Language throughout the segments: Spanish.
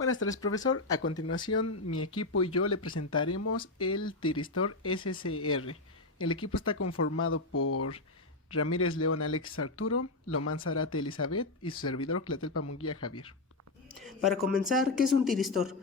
Buenas tardes, profesor. A continuación, mi equipo y yo le presentaremos el tiristor SCR. El equipo está conformado por Ramírez León Alex Arturo, Lomán Zarate Elizabeth y su servidor Clatelpa Munguía Javier. Para comenzar, ¿qué es un tiristor?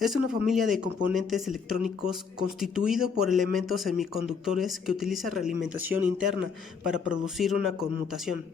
Es una familia de componentes electrónicos constituido por elementos semiconductores que utiliza realimentación interna para producir una conmutación.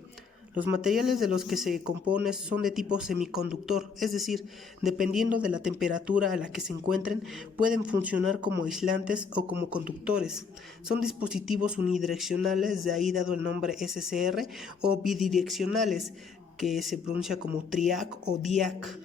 Los materiales de los que se compone son de tipo semiconductor, es decir, dependiendo de la temperatura a la que se encuentren, pueden funcionar como aislantes o como conductores. Son dispositivos unidireccionales, de ahí dado el nombre SCR, o bidireccionales, que se pronuncia como TRIAC o DIAC.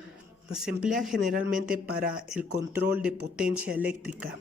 Se emplea generalmente para el control de potencia eléctrica.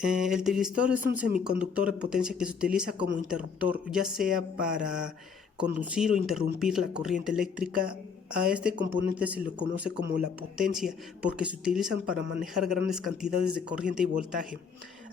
El tiristor es un semiconductor de potencia que se utiliza como interruptor, ya sea para conducir o interrumpir la corriente eléctrica. A este componente se le conoce como la potencia, porque se utilizan para manejar grandes cantidades de corriente y voltaje.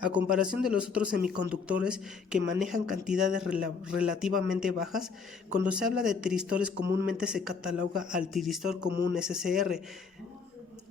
A comparación de los otros semiconductores que manejan cantidades relativamente bajas, cuando se habla de tiristores comúnmente se cataloga al tiristor como un SCR,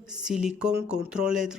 Silicon Controlled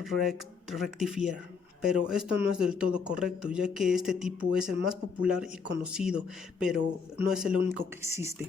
Rectifier. Pero esto no es del todo correcto, ya que este tipo es el más popular y conocido, pero no es el único que existe.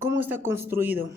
¿Cómo está construido?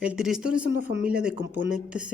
El tiristor es una familia de componentes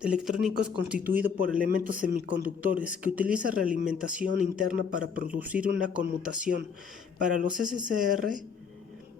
electrónicos constituido por elementos semiconductores que utiliza realimentación interna para producir una conmutación. Para los SCR,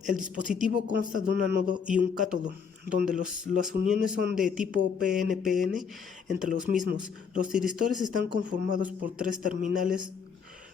el dispositivo consta de un ánodo y un cátodo, donde las uniones son de tipo PN-PN entre los mismos. Los tiristores están conformados por tres terminales: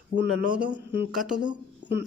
un ánodo, un cátodo, un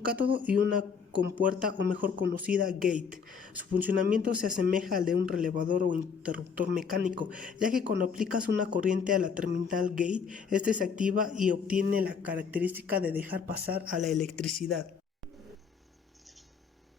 cátodo y una compuerta, o mejor conocida gate. Su funcionamiento se asemeja al de un relevador o interruptor mecánico, ya que cuando aplicas una corriente a la terminal gate, este se activa y obtiene la característica de dejar pasar a la electricidad.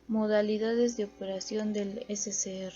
Modalidades de operación del SCR.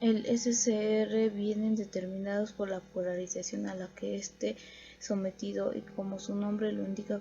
El SCR vienen determinados por la polarización a la que esté sometido y, como su nombre lo indica,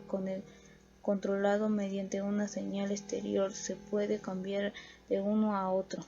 controlado mediante una señal exterior. Se puede cambiar de uno a otro.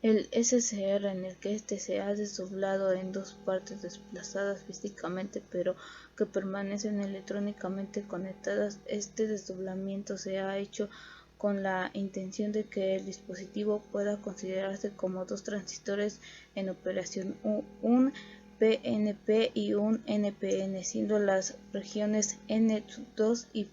El SCR en el que éste se ha desdoblado en dos partes desplazadas físicamente pero que permanecen electrónicamente conectadas. Este desdoblamiento se ha hecho con la intención de que el dispositivo pueda considerarse como dos transistores en operación, un PNP y un NPN, siendo las regiones N2 y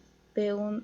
P1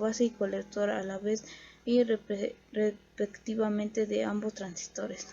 base y colector a la vez y respectivamente de ambos transistores.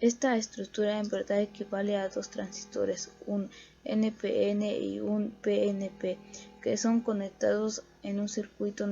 Esta estructura en verdad equivale a dos transistores, un NPN y un PNP, que son conectados en un circuito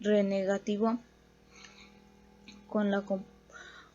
negativo con la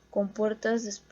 compuertas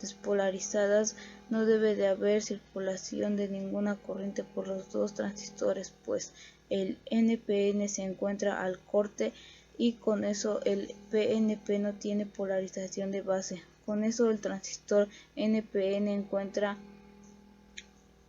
despolarizadas. No debe de haber circulación de ninguna corriente por los dos transistores, pues el NPN se encuentra al corte y con eso el PNP no tiene polarización de base. Con eso el transistor NPN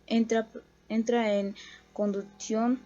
entra en conducción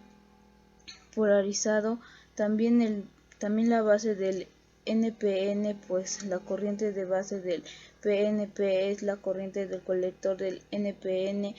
polarizado. También la base del NPN, pues la corriente de base del PNP es la corriente del colector del NPN.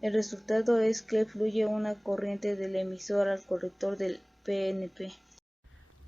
El resultado es que fluye una corriente del emisor al colector del PNP.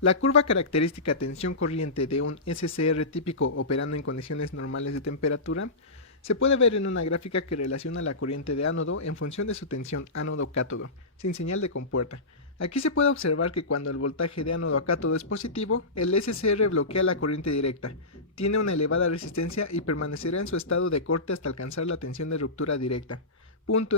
La curva característica tensión-corriente de un SCR típico operando en condiciones normales de temperatura se puede ver en una gráfica que relaciona la corriente de ánodo en función de su tensión ánodo-cátodo, sin señal de compuerta. Aquí se puede observar que cuando el voltaje de ánodo a cátodo es positivo, el SCR bloquea la corriente directa, tiene una elevada resistencia y permanecerá en su estado de corte hasta alcanzar la tensión de ruptura directa, punto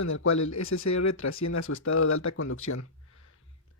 en el cual el SCR trasciende a su estado de alta conducción.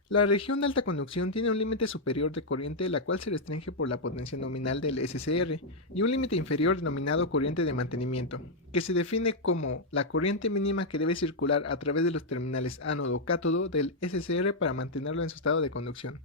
La región de alta conducción tiene un límite superior de corriente, la cual se restringe por la potencia nominal del SCR, y un límite inferior denominado corriente de mantenimiento, que se define como la corriente mínima que debe circular a través de los terminales ánodo-cátodo del SCR para mantenerlo en su estado de conducción.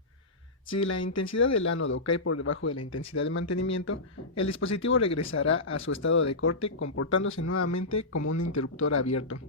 Si la intensidad del ánodo cae por debajo de la intensidad de mantenimiento, el dispositivo regresará a su estado de corte, comportándose nuevamente como un interruptor abierto.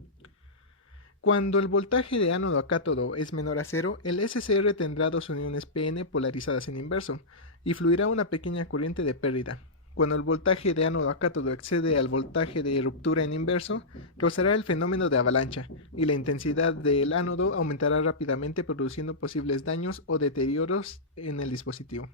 Cuando el voltaje de ánodo a cátodo es menor a cero, el SCR tendrá dos uniones PN polarizadas en inverso y fluirá una pequeña corriente de pérdida. Cuando el voltaje de ánodo a cátodo excede al voltaje de ruptura en inverso, causará el fenómeno de avalancha y la intensidad del ánodo aumentará rápidamente produciendo posibles daños o deterioros en el dispositivo.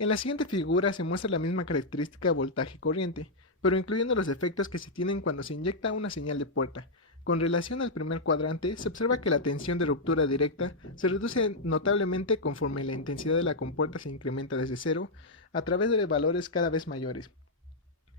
En la siguiente figura se muestra la misma característica voltaje-corriente, pero incluyendo los efectos que se tienen cuando se inyecta una señal de puerta. Con relación al primer cuadrante, se observa que la tensión de ruptura directa se reduce notablemente conforme la intensidad de la compuerta se incrementa desde cero a través de valores cada vez mayores.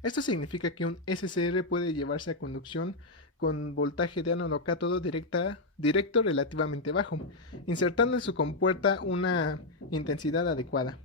Esto significa que un SCR puede llevarse a conducción con voltaje de ánodo cátodo directo relativamente bajo, insertando en su compuerta una intensidad adecuada.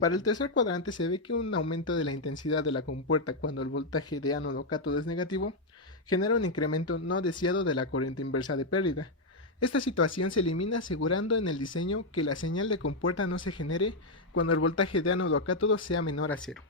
Para el tercer cuadrante se ve que un aumento de la intensidad de la compuerta cuando el voltaje de ánodo cátodo es negativo genera un incremento no deseado de la corriente inversa de pérdida. Esta situación se elimina asegurando en el diseño que la señal de compuerta no se genere cuando el voltaje de ánodo a cátodo sea menor a cero.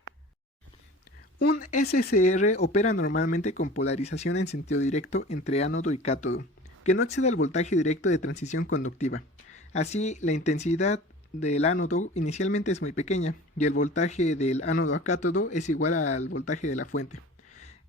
Un SCR opera normalmente con polarización en sentido directo entre ánodo y cátodo, que no excede al voltaje directo de transición conductiva. Así, la intensidad del ánodo inicialmente es muy pequeña y el voltaje del ánodo a cátodo es igual al voltaje de la fuente.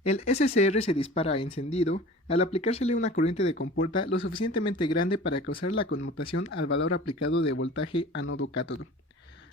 El SCR se dispara encendido al aplicársele una corriente de compuerta lo suficientemente grande para causar la conmutación al valor aplicado de voltaje ánodo-cátodo.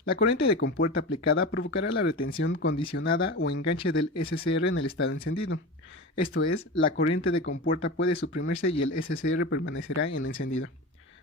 La corriente de compuerta aplicada provocará la retención condicionada o enganche del SCR en el estado encendido. Esto es, la corriente de compuerta puede suprimirse y el SCR permanecerá en encendido.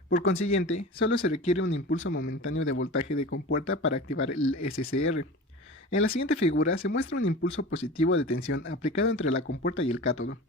Por consiguiente, solo se requiere un impulso momentáneo de voltaje de compuerta para activar el SCR. En la siguiente figura se muestra un impulso positivo de tensión aplicado entre la compuerta y el cátodo,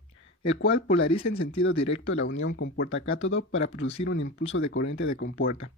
el cual polariza en sentido directo la unión compuerta-cátodo para producir un impulso de corriente de compuerta.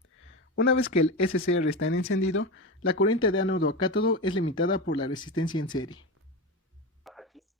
Una vez que el SCR está en encendido, la corriente de ánodo a cátodo es limitada por la resistencia en serie.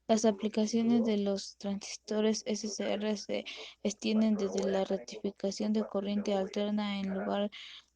Las aplicaciones de los transistores SCR se extienden desde la rectificación de corriente alterna en lugar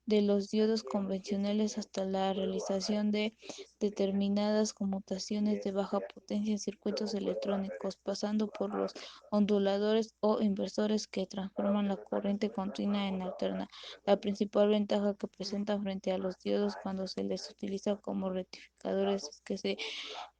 de los diodos convencionales hasta la realización de determinadas conmutaciones de baja potencia en circuitos electrónicos, pasando por los onduladores o inversores que transforman la corriente continua en alterna. La principal ventaja que presenta frente a los diodos cuando se les utiliza como rectificadores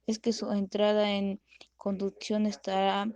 es que su entrada en conducción estará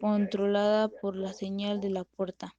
controlada por la señal de la puerta.